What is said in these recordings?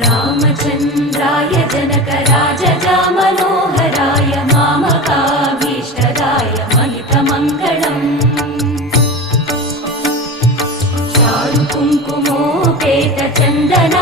रामचन्द्राय जनकराजजामनोहराय मामकाभीष्टदाय महितमङ्गलम्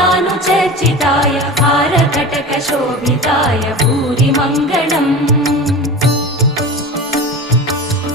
चारुकुङ्कुमोपेतचन्दनानुचर्चिताय हारकटकशोभिताय भूरिमङ्गलम्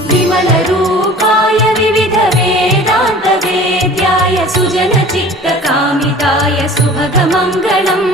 विमलरूपाय विविधवेदान्तवेद्याय सुजनचित्तकामिताय सुभगमङ्गलम्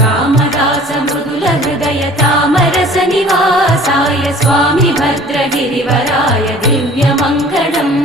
रामदासमृदुलहृदय तामरसनिवासाय स्वामि भद्रगिरिवराय दिव्यमङ्गलम्